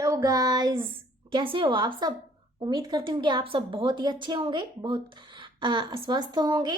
Hello guys, कैसे हो आप सब। उम्मीद करती हूँ कि आप सब बहुत ही अच्छे होंगे, बहुत स्वस्थ होंगे।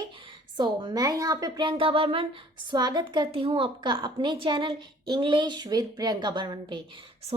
मैं यहाँ पे प्रियंका बर्मन स्वागत करती हूँ आपका अपने channel English with Priyanka Burman पे।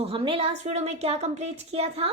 हमने लास्ट वीडियो में क्या कंप्लीट किया था?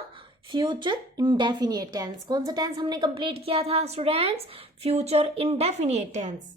Future indefinite tense. कौन सा टेंस हमने कंप्लीट किया था स्टूडेंट्स? Future indefinite tense.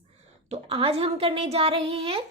तो आज हम करने जा रहे हैं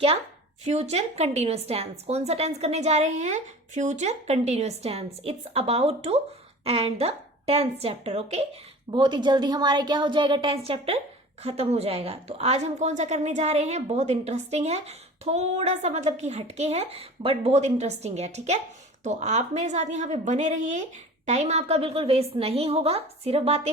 क्या? Future continuous tense. कौन सा टेंस करने जा रहे हैं? Future continuous tense. It's about to end the tenth chapter. Okay, बहुत ही जल्दी हमारा क्या हो जाएगा? टेंथ चैप्टर खत्म हो जाएगा। तो आज हम कौन सा करने जा रहे हैं? बहुत इंटरेस्टिंग है, थोड़ा सा मतलब कि हटके है बट बहुत इंटरेस्टिंग है। ठीक है, तो आप मेरे साथ यहाँ पे बने रहिए। टाइम आपका बिल्कुल वेस्ट नहीं होगा, सिर्फ बातें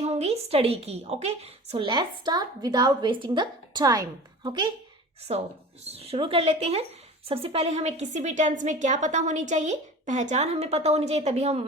होंगी स्टडी की। Okay, so let's start without wasting the time. Okay, शुरू कर लेते हैं। सबसे पहले हमें किसी भी टेंस में क्या पता होनी चाहिए? पहचान हमें पता होनी चाहिए, तभी हम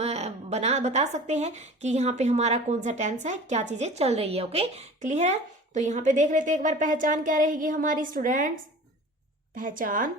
बता सकते हैं कि यहाँ पे हमारा कौन सा टेंस है, क्या चीजें चल रही है। ओके, क्लियर है? तो यहाँ पे देख लेते हैं एक बार पहचान क्या रहेगी हमारी स्टूडेंट्स। पहचान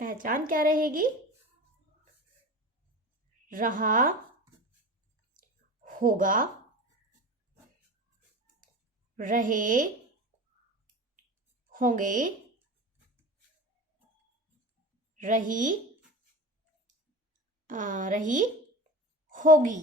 पहचान क्या रहेगी? रहा, होगा, रहे, होंगे, रही, रही, होगी।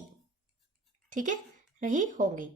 ठीक है, रही, होगी।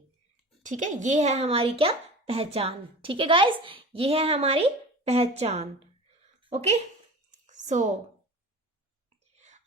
ठीक है, ये है हमारी क्या? पहचान। ठीक है गाइस, ये है हमारी पहचान। ओके, सो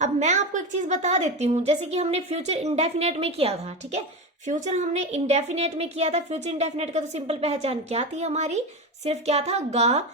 अब मैं आपको एक चीज बता देती हूँ। जैसे कि हमने फ्यूचर इंडेफिनेट में किया था, ठीक है, फ्यूचर हमने इंडेफिनेट में किया था। फ्यूचर इंडेफिनेट का तो सिंपल पहचान क्या थी हमारी? सिर्फ क्या था? गा,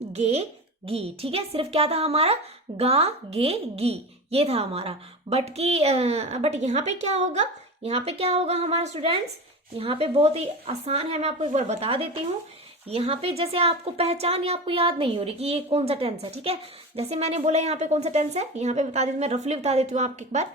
गे, गी। ठीक है, सिर्फ क्या था हमारा? गा, गे, गी, ये था हमारा। बट यहाँ पे क्या होगा? यहाँ पे क्या होगा हमारा स्टूडेंट्स? यहाँ पे बहुत ही आसान है, मैं आपको एक बार बता देती हूँ। यहाँ पे जैसे आपको पहचान या आपको याद नहीं हो रही कि ये कौन सा टेंस है, ठीक है, जैसे मैंने बोला यहाँ पे कौन सा टेंस है, यहाँ पे बता देती हूँ, मैं रफली बता देती हूँ आपको एक बार।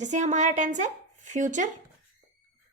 जैसे हमारा टेंस है फ्यूचर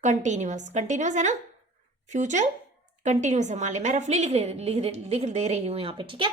कंटिन्यूअस। कंटिन्यूअस है ना, फ्यूचर कंटिन्यूअस है। मान ले मैं रफली लिख दे रही हूँ यहाँ पे। ठीक है,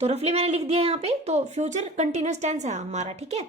तो रफली मैंने लिख दिया यहाँ पे, तो फ्यूचर कंटिन्यूअस टेंस है हमारा। ठीक है,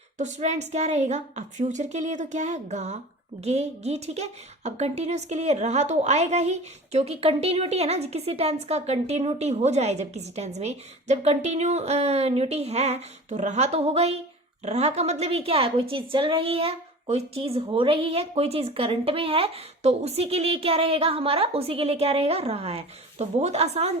तो स्टूडेंट्स क्या रहेगा? अब फ्यूचर के लिए तो क्या है? गा, गे, गी। ठीक है, अब कंटिन्यूस के लिए रहा तो आएगा ही, क्योंकि कंटिन्यूटी है ना, किसी टेंस का कंटिन्यूटी हो जाए जब किसी टेंस में, जब कंटिन्यूटी है तो रहा तो होगा ही। रहा का मतलब ही क्या है? कोई चीज चल रही है, कोई चीज हो रही है, कोई चीज करंट में है, तो उसी के लिए क्या रहेगा हमारा? उसी के लिए क्या रहेगा? रहा है। तो बहुत आसान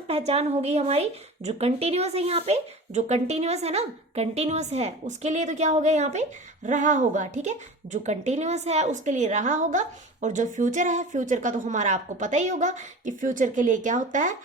पहचान होगी हमारी। जो कंटिन्यूअस है यहाँ पे, जो कंटिन्यूअस है ना, कंटिन्यूअस है, उसके लिए तो क्या होगा यहाँ पे? रहा होगा। ठीक है, जो कंटिन्यूअस है उसके लिए रहा होगा। और जो फ्यूचर है, फ्यूचर का तो हमारा आपको पता ही होगा कि फ्यूचर के लिए क्या होता है?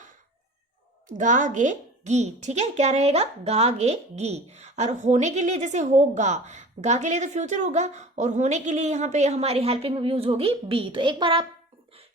गा, गे, गी। ठीक है, क्या रहेगा? गा, गे, गी। और होने के लिए जैसे होगा, गा के लिए तो फ्यूचर होगा, और होने के लिए यहाँ पे हमारी हेल्पिंग में यूज होगी बी। तो एक बार आप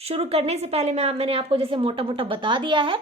शुरू करने से पहले मैंने आपको जैसे मोटा मोटा बता दिया है,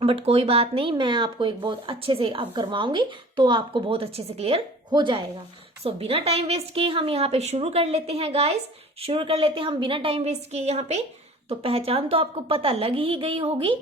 बट कोई बात नहीं, मैं आपको एक बहुत अच्छे से अब करवाऊंगी तो आपको बहुत अच्छे से क्लियर हो जाएगा। बिना टाइम वेस्ट किए हम यहाँ पे शुरू कर लेते हैं गाइस। शुरू कर लेते हैं हम बिना टाइम वेस्ट किए यहाँ पे। तो पहचान तो आपको पता लग ही गई होगी,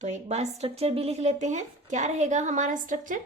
तो एक बार स्ट्रक्चर भी लिख लेते हैं। क्या रहेगा हमारा स्ट्रक्चर?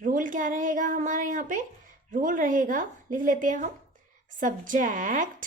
रूल क्या रहेगा हमारा यहाँ पे? रूल रहेगा, लिख लेते हैं हम, सब्जेक्ट।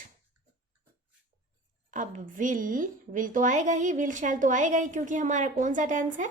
अब विल तो आएगा ही, विल शैल तो आएगा ही, क्योंकि हमारा कौन सा टेंस है?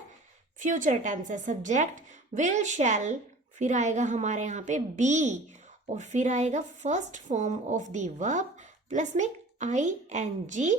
फ्यूचर टेंस है। सब्जेक्ट विल शैल, फिर आएगा हमारे यहाँ पे बी, और फिर आएगा first form of the verb plus में ING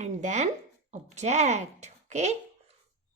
and then object. Okay,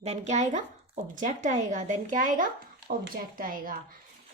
then क्या आएगा? ऑब्जेक्ट आएगा। देन क्या आएगा? ऑब्जेक्ट आएगा।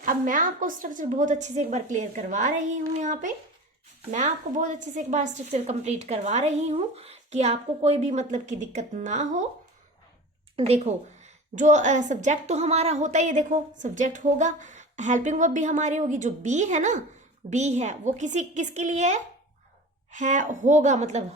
अब मैं आपको स्ट्रक्चर बहुत अच्छे से एक बार क्लियर करवा रही हूँ यहाँ पे। मैं आपको बहुत अच्छे से एक बार स्ट्रक्चर कंप्लीट करवा रही हूँ कि आपको कोई भी मतलब की दिक्कत ना हो। देखो, जो सब्जेक्ट तो हमारा होता ही है, देखो सब्जेक्ट होगा, हेल्पिंग वर्ब भी हमारी होगी। जो बी है ना, बी है वो किसके लिए है? होगा मतलब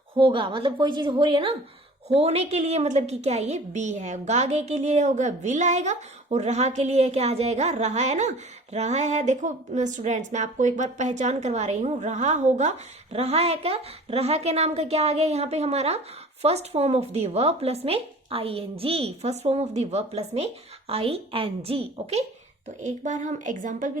होगा मतलब कोई चीज हो रही है ना, होने के लिए मतलब कि क्या? ये बी है। गागे के लिए होगा विल आएगा, और रहा के लिए क्या आ जाएगा? रहा है ना, रहा है। देखो स्टूडेंट्स, मैं आपको एक बार पहचान करवा रही हूँ। रहा होगा, रहा है क्या? रहा के नाम का क्या आ गया यहाँ पे हमारा? First form of the verb plus में ING। First form of the verb plus में ING। ओके, तो एक बार हम एग्जाम्पल भी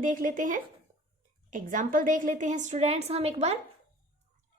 देख लेते हैं। एग्जाम्पल देख लेते हैं स्टूडेंट्स हम एक बार।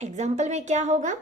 एग्जाम्पल में क्या होगा,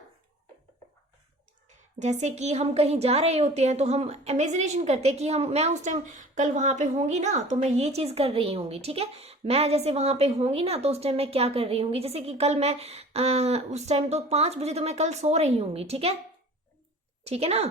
जैसे कि हम कहीं जा रहे होते हैं तो हम इमेजिनेशन करते हैं कि मैं उस टाइम कल वहां पे होंगी ना तो मैं ये चीज कर रही होंगी, ठीक है। मैं जैसे वहां पे होंगी ना तो उस टाइम मैं क्या कर रही होंगी, जैसे कि कल मैं उस टाइम तो 5 बजे तो मैं कल सो रही होंगी, ठीक है, ठीक है ना।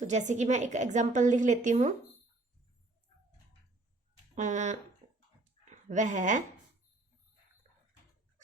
तो जैसे कि मैं एक एग्जाम्पल लिख लेती हूँ, वह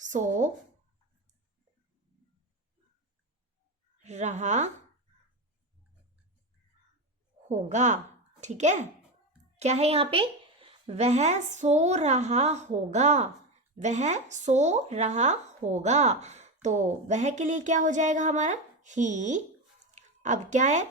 सो रहा होगा, ठीक है। क्या है यहाँ पे, वह सो रहा होगा, वह सो रहा होगा। तो वह के लिए क्या हो जाएगा हमारा, ही। अब क्या है,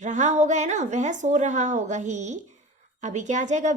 रहा होगा है ना, वह सो रहा होगा ही। अभी क्या आ जाएगा,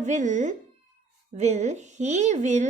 विल ही विल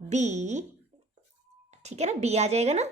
बी, ठीक है ना, बी आ जाएगा ना,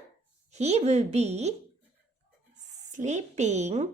he will be sleeping,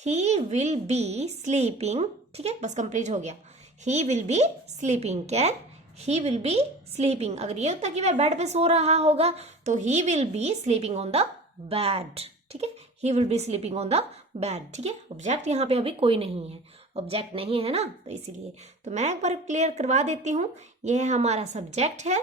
he will be sleeping, ठीक है, बस कंप्लीट हो गया। ही विल बी स्लीपिंग, क्या है, ही विल बी स्लीपिंग। अगर ये होता कि वह बेड पे सो रहा होगा तो he will be sleeping on the bed, ठीक है, he will be sleeping on the bed, ठीक है। ऑब्जेक्ट यहाँ पे अभी कोई नहीं है, ऑब्जेक्ट नहीं है ना, तो इसीलिए तो मैं एक बार क्लियर करवा देती हूँ। यह हमारा सब्जेक्ट है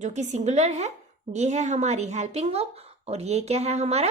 जो कि सिंगुलर है, ये है हमारी हेल्पिंग वर्ब, और ये क्या है हमारा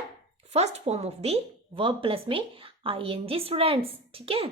first form of the verb plus में आईएनजी स्टूडेंट्स, ठीक है,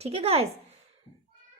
ठीक है गाइस।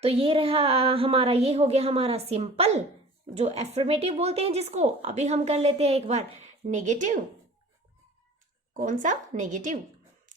तो ये रहा हमारा, ये हो गया हमारा सिंपल जो एफर्मेटिव बोलते हैं जिसको। अभी हम कर लेते हैं एक बार नेगेटिव। कौन सा, नेगेटिव।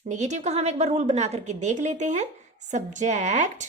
नेगेटिव का हम एक बार रूल बना करके देख लेते हैं। Subject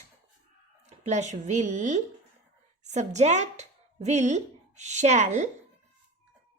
plus will, subject will शैल,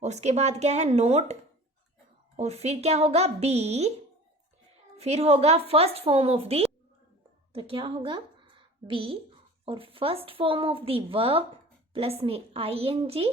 उसके बाद क्या है नोट, और फिर क्या होगा बी, फिर होगा फर्स्ट फॉर्म ऑफ दी, तो क्या होगा बी, और first form of the verb plus में आईएनजी।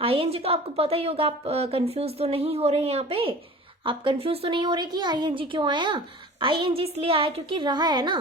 आईएनजी तो आपको पता ही होगा, आप कंफ्यूज तो नहीं हो रहे यहाँ पे, आप कंफ्यूज तो नहीं हो रहे कि आईएनजी क्यों आया। आईएनजी इसलिए आया क्योंकि रहा है ना,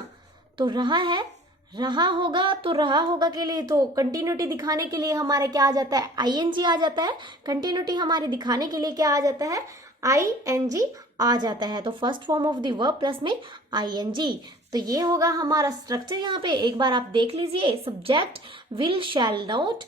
तो रहा है, रहा होगा, तो रहा होगा के लिए तो कंटिन्यूटी दिखाने के लिए हमारे क्या आ जाता है, आईएनजी आ जाता है। कंटिन्यूटी हमारी दिखाने के लिए क्या आ जाता है, आईएनजी आ जाता है। तो first form of the verb plus में आईएनजी। तो ये होगा हमारा स्ट्रक्चर यहाँ पे, एक बार आप देख लीजिए। Subject will shell note,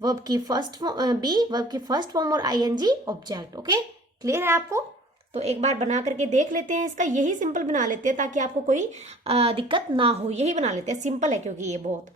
verb की फर्स्ट फॉर्म बी, वर्ब की फर्स्ट फॉर्म और आईएनजी ऑब्जेक्ट। ओके, क्लियर है आपको। तो एक बार बना करके देख लेते हैं इसका, यही सिंपल बना लेते हैं ताकि आपको कोई दिक्कत ना हो, यही बना लेते हैं, सिंपल है क्योंकि ये बहुत।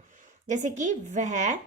जैसे कि वह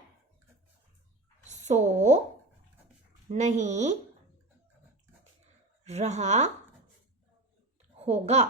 सो नहीं रहा होगा,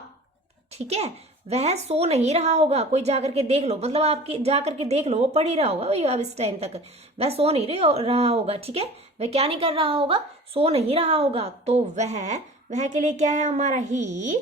ठीक है, वह सो नहीं रहा होगा। कोई जाकर के देख लो, मतलब आपकी जाकर के देख लो, वो पढ़ ही रहा होगा भाई अब इस टाइम तक, वह सो नहीं रहा होगा, ठीक है, वह क्या नहीं कर रहा होगा, सो नहीं रहा होगा। तो वह के लिए क्या है हमारा ही।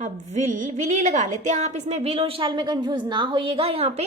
अब विल ही लगा लेते हैं आप इसमें, विल और शैल में कंफ्यूज ना होइएगा यहाँ पे,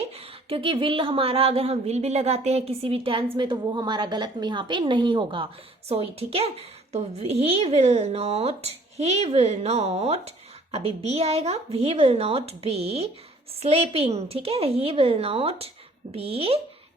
क्योंकि विल हमारा, अगर हम विल भी लगाते हैं किसी भी टेंस में तो वो हमारा गलत में यहाँ पे नहीं होगा। सो ठीक है, तो he will not, he will not, अभी बी आएगा, he will not be sleeping, ठीक है, he will not be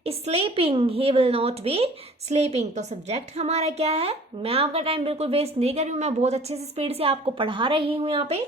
sleeping, he will not be sleeping. तो सब्जेक्ट हमारा क्या है, मैं आपका टाइम बिल्कुल वेस्ट नहीं कर रही हूँ, मैं बहुत अच्छे से स्पीड से आपको पढ़ा रही हूँ। यहाँ पे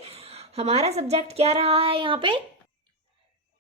हमारा सब्जेक्ट क्या रहा है यहाँ पे,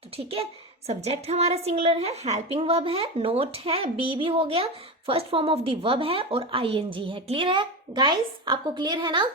तो ठीक है, सब्जेक्ट हमारा सिंगुलर है, हेल्पिंग वर्ब है, नोट है, बी भी हो गया, first form of the verb है, और आईएनजी है। क्लियर है गाइस, आपको क्लियर है ना,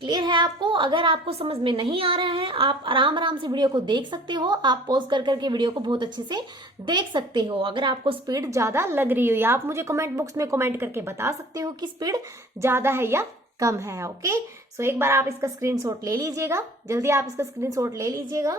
क्लियर है आपको। अगर आपको समझ में नहीं आ रहा है, आप आराम आराम से वीडियो को देख सकते हो, आप पॉज कर करके वीडियो को बहुत अच्छे से देख सकते हो। अगर आपको स्पीड ज्यादा लग रही हो, या आप मुझे कमेंट बॉक्स में कमेंट करके बता सकते हो कि स्पीड ज्यादा है या कम है। ओके, सो एक बार आप इसका स्क्रीनशॉट ले लीजिएगा, जल्दी आप इसका स्क्रीनशॉट ले लीजिएगा,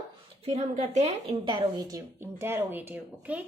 फिर हम करते हैं इंटेरोगेटिव। ओके,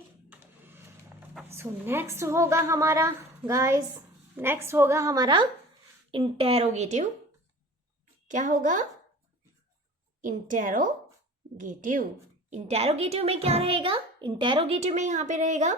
सो नेक्स्ट होगा हमारा गाइस, नेक्स्ट होगा हमारा इंटेरोगेटिव। क्या होगा, इंटेरोगेटिव। इंटेरोगेटिव में क्या रहेगा, इंटेरोगेटिव में यहाँ पे रहेगा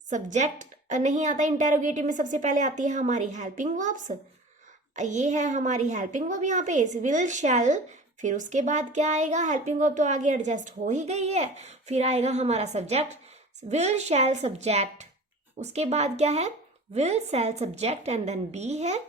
सब्जेक्ट नहीं आता, इंटेरोगेटिव में सबसे पहले आती है हमारी हेल्पिंग वर्ब्स। ये है हमारी हेल्पिंग वर्ब यहाँ पे, विल शैल फिर उसके बाद क्या आएगा, हेल्पिंग वर्ब तो आगे एडजस्ट हो ही गई है। फिर आएगा हमारा सब्जेक्ट, विल शैल सब्जेक्ट, उसके बाद क्या है, will shall subject and then be है,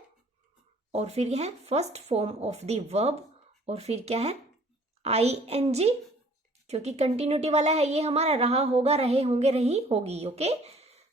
और फिर यह है first form of the verb, और फिर क्या है ing, क्योंकि कंटिन्यूटी वाला है ये हमारा, रहा होगा, रहे होंगे, रही होगी। ओके,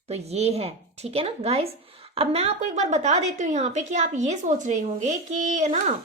तो ये है, ठीक है ना गाइस। अब मैं आपको एक बार बता देती हूँ यहाँ पे कि आप ये सोच रहे होंगे कि ना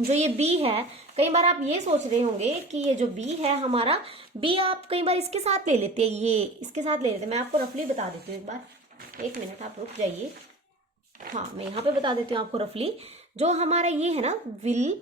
जो ये बी है, कई बार आप ये सोच रहे होंगे कि ये जो बी है हमारा, बी आप कई बार इसके साथ ले लेते हैं, ये इसके साथ ले लेते हैं। मैं आपको रफली बता देती हूँ एक बार, एक मिनट आप रुक जाइए। हाँ, मैं यहाँ पे बता देती हूँ आपको रफली। जो हमारा ये है ना विल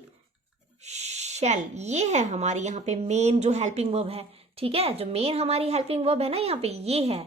शैल, ये है हमारी यहाँ पे मेन जो हेल्पिंग वर्ब है, ठीक है। जो मेन हमारी हेल्पिंग वर्ब है ना यहाँ पे, ये है,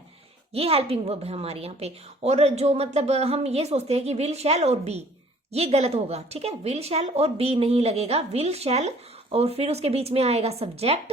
ये हेल्पिंग वर्ब है हमारी यहाँ पे। और जो मतलब हम ये सोचते हैं कि विल शैल और बी, ये गलत होगा, ठीक है। विल शैल और बी नहीं लगेगा, विल शैल और फिर उसके बीच में आएगा सब्जेक्ट,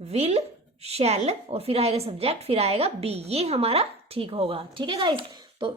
विल शैल और फिर आएगा सब्जेक्ट, फिर आएगा बी, ये हमारा ठीक होगा, ठीक है गाइस। तो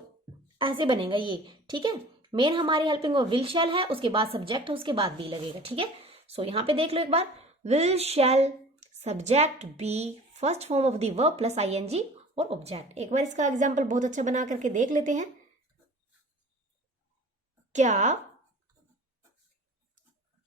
ऐसे बनेगा ये, ठीक है। मेन हमारी हेल्पिंग वर्ब विल शैल है, उसके बाद सब्जेक्ट है, उसके बाद बी लगेगा, ठीक है। सो यहाँ पे देख लो एक बार, will shall subject be first form of the verb plus ing और ऑब्जेक्ट। एक बार इसका एग्जाम्पल बहुत अच्छा बना करके देख लेते हैं। क्या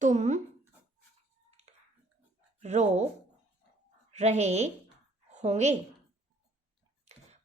तुम रो रहे होंगे,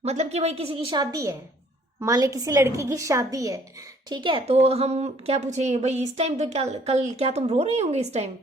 मतलब कि भाई किसी की शादी है, मान ले किसी लड़की की शादी है, ठीक है। तो हम क्या पूछेंगे भाई, इस टाइम तो क्या, कल क्या तुम रो रहे होंगे इस टाइम,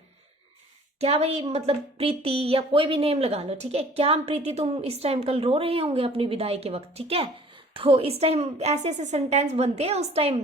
क्या भाई, मतलब प्रीति या कोई भी नेम लगा लो, ठीक है। क्या प्रीति तुम इस टाइम कल रो रहे होंगे अपनी विदाई के वक्त, ठीक है। तो इस टाइम ऐसे ऐसे सेंटेंस बनते हैं उस टाइम,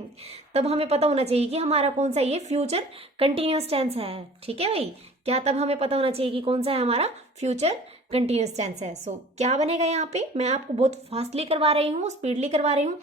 तब हमें पता होना चाहिए कि हमारा कौन सा ये फ्यूचर कंटिन्यूअस टेंस है, ठीक है भाई। क्या तब हमें पता होना चाहिए कि कौन सा है हमारा फ्यूचर कंटिन्यूअस टेंस है। सो क्या बनेगा यहाँ पे, मैं आपको बहुत फास्टली करवा रही हूँ, स्पीडली करवा रही हूँ।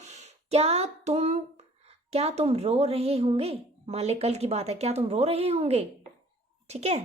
क्या तुम रो रहे होंगे, मान ले कल की बात है, क्या तुम रो रहे होंगे, ठीक है।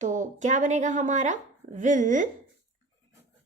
तो क्या बनेगा हमारा, will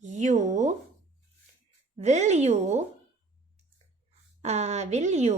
you will you will you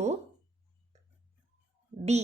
be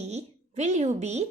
will you be,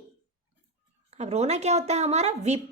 अब रोना क्या होता है हमारा, विप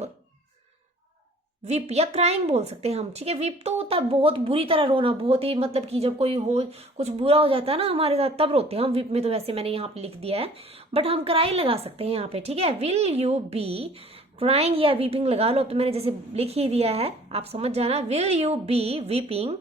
विप या क्राइंग बोल सकते हैं हम, ठीक है। विप तो होता है बहुत बुरी तरह रोना, बहुत ही मतलब कि जब कोई हो, कुछ बुरा हो जाता है ना हमारे साथ, तब रोते हैं हम। विप में तो वैसे मैंने यहाँ पे लिख दिया है, बट हम क्राई लगा सकते हैं यहाँ पे, ठीक है। विल यू बी क्राइंग या वीपिंग लगा लो, अब तो मैंने जैसे लिख ही दिया है, आप समझ जाना। Will you be weeping,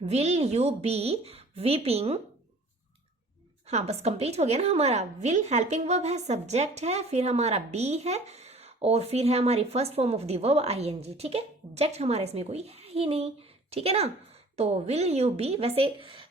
will you be weeping, हाँ बस कंप्लीट हो गया ना हमारा। विल हेल्पिंग वर्ब है, सब्जेक्ट है, फिर हमारा बी है, और फिर है हमारी first form of the verb ing, ठीक है। ऑब्जेक्ट हमारे इसमें कोई है ही नहीं, ठीक है ना। तो विल यू बी, वैसे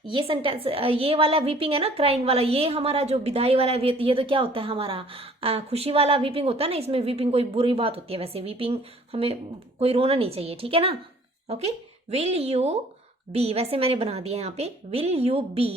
ये सेंटेंस, ये वाला वीपिंग है ना, क्राइंग वाला, ये हमारा जो विदाई वाला है, ये तो क्या होता है हमारा खुशी वाला वीपिंग होता है ना, इसमें वीपिंग कोई बुरी बात होती है, वैसे वीपिंग हमें कोई रोना नहीं चाहिए, ठीक है ना। ओके, विल यू बी, वैसे मैंने बना दिया यहाँ पे, विल यू बी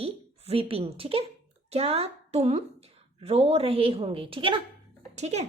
वीपिंग, ठीक है। क्या तुम रो रहे होंगे, ठीक है ना, ठीक है।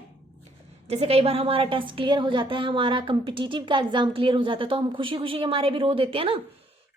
जैसे कई बार हमारा टेस्ट क्लियर हो जाता है, हमारा कम्पिटिटिव का एग्जाम क्लियर हो जाता है, तो हम खुशी खुशी के मारे भी रो देते हैं ना,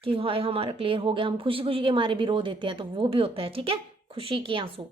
कि हाय हमारा क्लियर हो गया, हम खुशी खुशी के मारे भी रो देते हैं, तो वो भी होता है, ठीक है, खुशी के आंसू।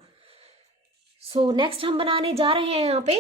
सो नेक्स्ट हम बनाने जा रहे हैं यहाँ पे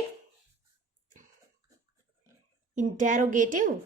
इंटेरोगेटिव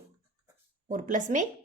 और प्लस में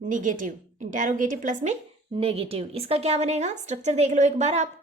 निगेटिव, इंटेरोगेटिव प्लस में नेगेटिव। इसका क्या बनेगा, स्ट्रक्चर देख लो एक बार आप।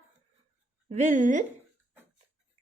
विल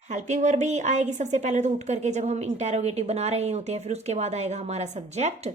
हेल्पिंग वर्ब भी आएगी सबसे पहले तो उठ करके, जब हम इंटेरोगेटिव बना रहे होते हैं, फिर उसके बाद आएगा हमारा सब्जेक्ट,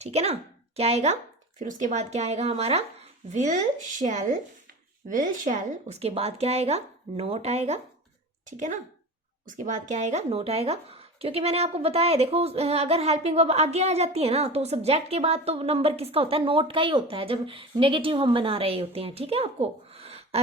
ठीक है ना। क्या आएगा, फिर उसके बाद क्या आएगा हमारा, विल शैल, उसके बाद क्या आएगा, नोट आएगा, ठीक है ना। उसके बाद क्या आएगा, नोट आएगा, क्योंकि मैंने आपको बताया, देखो अगर हेल्पिंग वर्ब आगे आ जाती है ना, तो सब्जेक्ट के बाद तो नंबर किसका होता है, नोट का ही होता है, जब नेगेटिव हम बना रहे होते हैं, ठीक है। आपको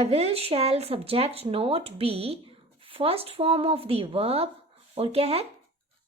will shall subject not be first form of the verb, और क्या है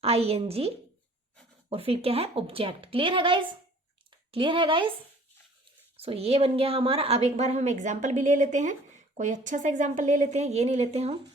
ing, और फिर क्या है ऑब्जेक्ट। क्लियर है गाइस, क्लियर है गाइस। सो ये बन गया हमारा। अब एक बार हम एग्जाम्पल भी ले लेते हैं, कोई अच्छा सा एग्जाम्पल ले लेते हैं, ये नहीं लेते हम।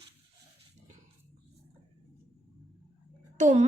तुम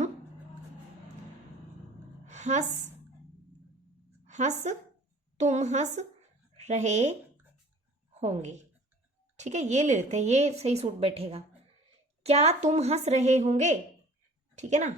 हंस रहे होंगे, ठीक है, ये ले लेते हैं, ये सही सूट बैठेगा। क्या तुम हंस रहे होंगे, ठीक है ना,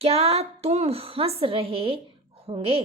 क्या तुम हंस रहे होंगे,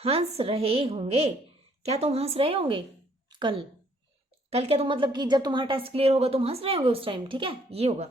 हंस रहे होंगे, क्या तुम हंस रहे होंगे कल, कल क्या तुम मतलब कि जब तुम्हारा टेस्ट क्लियर होगा तुम हंस रहे होंगे उस टाइम, ठीक है, ये होगा।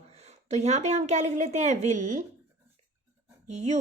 तो यहां पे हम क्या लिख लेते हैं, विल यू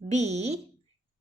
बी,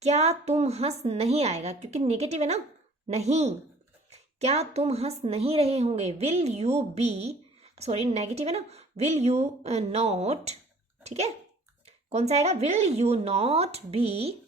क्या तुम हंस नहीं आएगा क्योंकि नेगेटिव है ना, नहीं, क्या तुम हंस नहीं रहे होंगे, will you be, sorry negative है ना, विल यू नॉट, ठीक है, कौन सा आएगा, will you not be,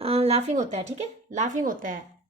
laughing होता है, ठीक है, लाफिंग होता है,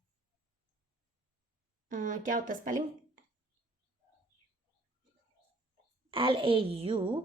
क्या होता है स्पेलिंग, LAUGH,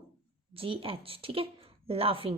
ठीक है, laughing,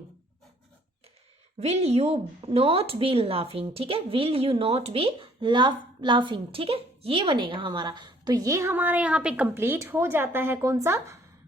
will you not be laughing, ठीक है, will you not be laughing, ठीक है, ये बनेगा हमारा। तो ये हमारे यहाँ पे कंप्लीट हो जाता है, कौन सा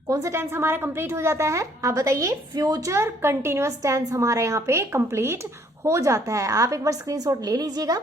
टेंस हमारा कंप्लीट हो जाता है, आप बताइए, फ्यूचर कंटिन्यूअस टेंस हमारा यहाँ पे कंप्लीट हो जाता है। आप एक बार स्क्रीनशॉट ले लीजिएगा,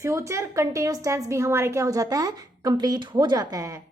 फ्यूचर कंटिन्यूअस टेंस भी हमारे क्या हो जाता है, कंप्लीट हो जाता है।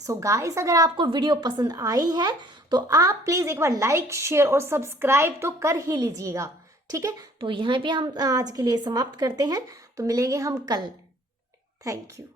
सो गाइस, अगर आपको वीडियो पसंद आई है तो आप प्लीज एक बार लाइक शेयर और सब्सक्राइब तो कर ही लीजिएगा, ठीक है। तो यहाँ पे हम आज के लिए समाप्त करते हैं, तो मिलेंगे हम कल। Thank you.